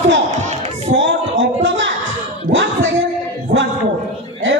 Sport of the match. Once again, 1-4.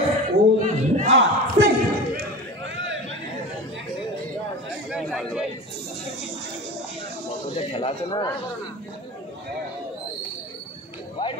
FOR. Sing.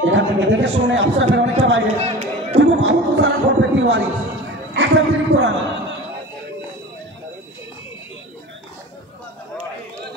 এখান থেকে দেখে শুনে আফসারের অনেকটা বাইরে দুটো ভালো প্রচার করবে তিওয়ারি একটা অতিরিক্ত রান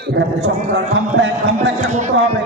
এখান থেকে চমৎকার কামব্যাকটা করতে হবে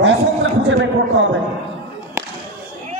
রসনটা খুঁজে বের করতে হবে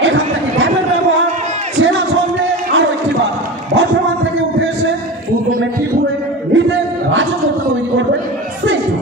এখান থেকে গ্যাপের ব্যবহার চেনা ছন্দে আরো একটি বার বর্তমান থেকে উঠে এসে পূর্ব মেদিনীপুরে নিতে রাজত্ব তৈরি করবে সিন্ধু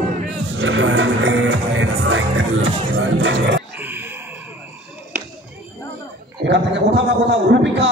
এখান থেকে কোথাও না কোথাও রুবিকা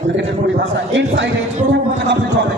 ক্রিকেটের পরিভাষা ইনসাইডে প্রথম ম্যাচে কমপ্লিট হবে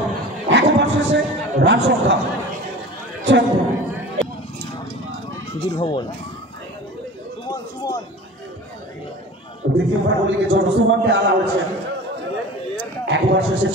একবার শেষে রান সংখ্যা 14 সুধীর ভবন দ্বিতীয় ওভার লিগে জন্য সুমনকে আনা হয়েছে একবার শেষে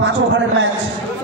5 ওভারের ম্যাচ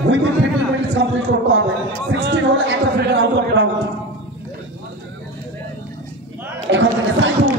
উইথিন 15 মিনিটস কমপ্লিট করতে হবে 16 হলে একটা ফ্রিডার আউট অফ গ্রাউন্ড এখান থেকে সাইকুল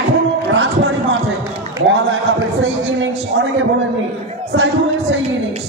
এখনো রাজবাড়ি মাঠে মহালয়া কাপের সেই ইনিংস অনেকে বলেননি সাইকুলের সেই ইনিংস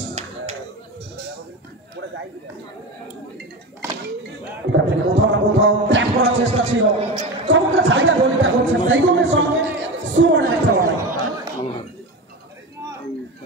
এখান থেকে কোথাও না কোথাও ট্র্যাপ করার চেষ্টা ছিল চমৎকার জায়গা বলিটা করছে সাইকুলের সঙ্গে সুমনের একটা লড়াই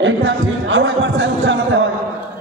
এইটা ঠিক আরো একবার স্যালুট জানাতে হয়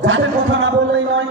যাদের কথা না বললেই নয়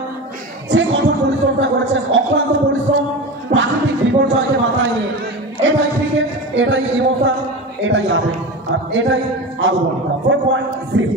যে কঠোর পরিশ্রমটা করেছেন অক্লান্ত পরিশ্রম প্রাকৃতিক বিপর্যয়কে মাথায় নিয়ে এটাই ক্রিকেট এটাই ইমোশন এটাই আবেগ আর এটাই আধুনিকতা 4.0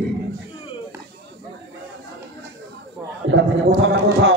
এখান থেকে কোথাও না কোথাও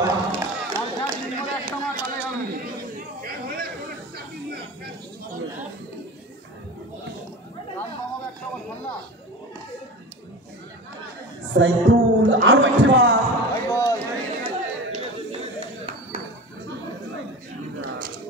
সাইকুল আরো একটি বার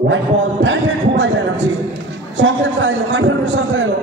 হোয়াইট বল ব্যাটেড ঘুমাই ব্যানার্জি সংকেতটা এলো কনফার্মেশনটা এলো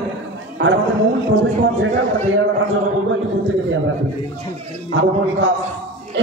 আর আমাদের মূল প্রবেশপথ যেটা তাকে এরা রাখার জন্য বলবো একটু দূর থেকে খেয়াল রাখবে আগমনী কাপ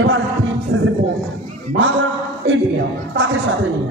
এবার টিম সিজন 4 মাদা ইন্ডিয়া তাকে সাথে নিয়ে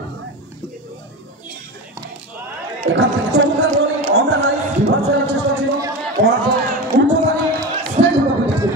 এখান থেকে চমৎকার bowling on the line reverse করার চেষ্টা ছিল পরাজয় উচ্চতা নিয়ে স্ট্রেট হলো উইকেট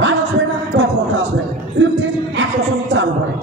রান আসবে না টপ করতে আসবে 15 ওভারে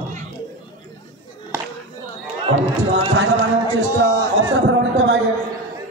জায়গা বানানোর চেষ্টা অস্ট্রেলিয়ার অনেকটা বাইরে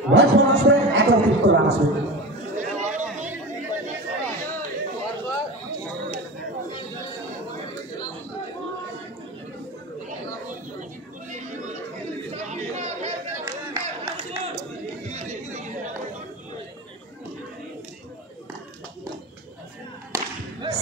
হোয়াইট বল আসবে একটা অতিরিক্ত রান আসবে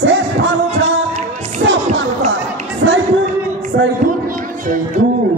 শেষ ভালো চার সব ভালো চার সাইকুল সাইকুল সাইকুল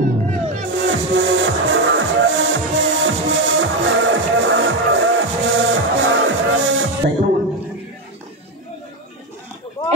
সাইকুল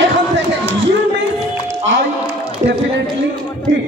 এখান থেকে you mean I definitely hit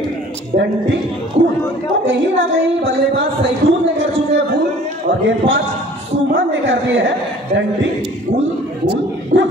डंडी गुड तो कहीं ना कहीं बल्लेबाज सैदूर ने कर चुके हैं भूल और गेंदबाज सुमन ने कर दिए है डंडी गुल गुल गुड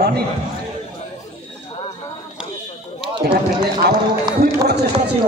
रनिंग এখান থেকে আবারও কুইক করার চেষ্টা ছিল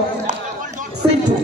সিন্ধু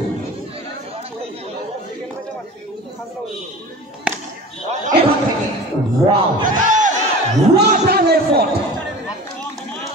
এখান থেকে ওয়াও হোয়াট অ্যান এফোর্ট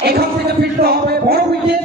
এখান থেকে ফিরতে হবে বড় উইকেট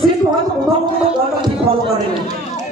সিন্ধু হয়তো কোথাও বলটা ঠিক ভালো করেনি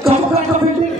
চমৎকার একটা ফিল্ডিং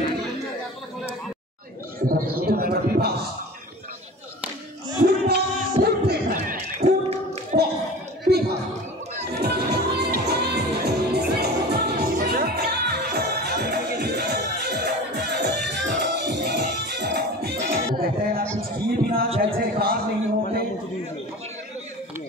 किए बिना जैसे हार नहीं होते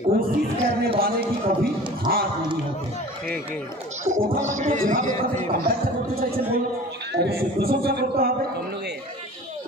कोशिश करने वाले की कभी हार नहीं होते तो ওখান থেকে যেভাবে আপনি কমব্যাকটা করতে চাইছেন বলুন এটা প্রশংসা করতে হবে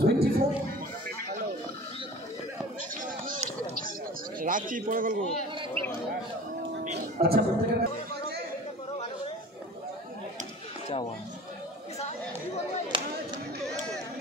24 রাখছি পরে বলবো আচ্ছা প্রত্যেকের চাওয়া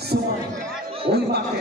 সুমন ওই মাঠে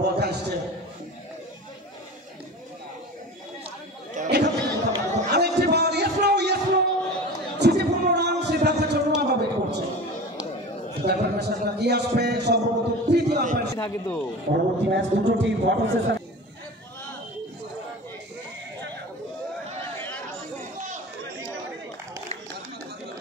বলটা আসছে আরেকটি বল ইয়েস নো ঝুঁকিপূর্ণ রান সিদ্ধার্থ চন্দ্রমা ভাবে করছে কি আসবে সম্ভবত তৃতীয় আম্পায়ার থাকে তো পরবর্তী ম্যাচ দুটো টিম বটম সেশন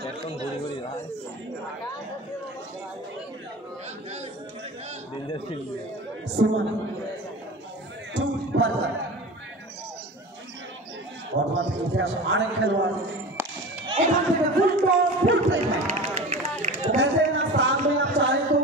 এখন ঘুরি ঘুরি ভাই danger field Suman to partner বর্তমান থেকে উঠে আসে অনেক খেলোয়াড় এখান থেকে ফুল প্লে है कहते हैं ना साल में आप चाहे तो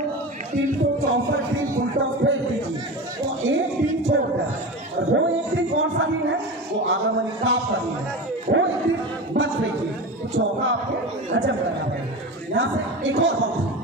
364 दिन फुल टॉस फेंक दीजिए तो एक दिन छोड़कर और वो एक दिन कौन सा दिन है वो आगमनी काफ का दिन है वो एक दिन बच फेंकिए तो चौका आपको गजब करना पड़ेगा यहाँ से एक और बाउंड्री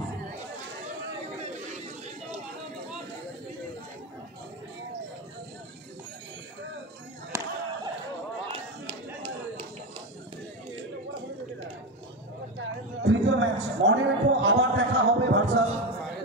তৃতীয় ম্যাচ মনে রেখো আবার দেখা হবে ভার্সাস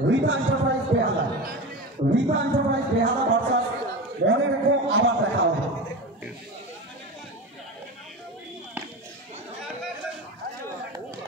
রিতা এন্টারপ্রাইজ বেহালা ভার্সাস মনে রেখো আবার দেখা হবে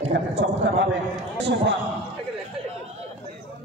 এখানে চমৎকার ভাবে সোফা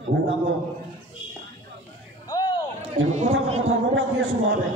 গৌরাঙ্গ এবং কোথাও মোবাইল দিয়ে শুরু হবে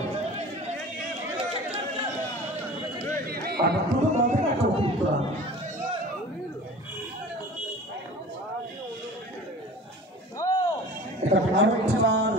আর দুটো বল থেকে একটা অতিরিক্ত run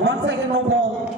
once again no ball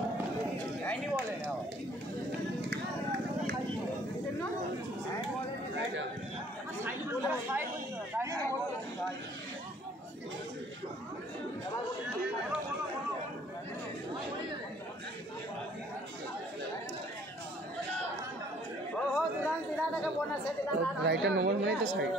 writer number में तो साइड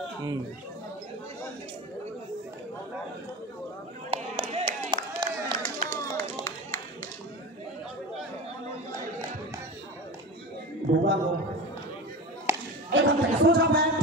এখান থেকে সোজা bat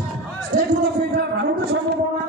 straight to the fielder run আউটের সম্ভাবনা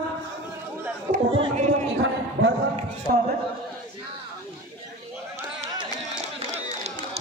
প্রথম এখানে বারবার হবে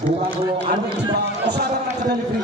গোলাগুলো আরো একটি অসাধারণ একটা ডেলিভারি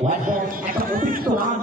হোয়াইট বল একটা অতিরিক্ত রান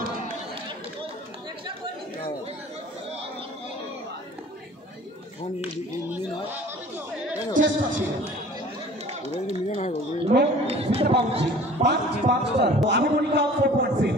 চেষ্টা ছিল আনুমানিকা 4.6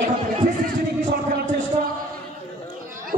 এখান থেকে 360 ডিগ্রি শট খেলার চেষ্টা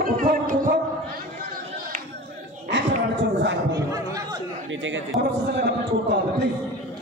কোথাও একটা রানের জন্য যায় না করতে হবে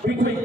প্লিজ কুইক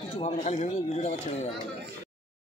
কিছু ভাবনা খালি ভেবে ভিডিওটা ছেড়ে যাবে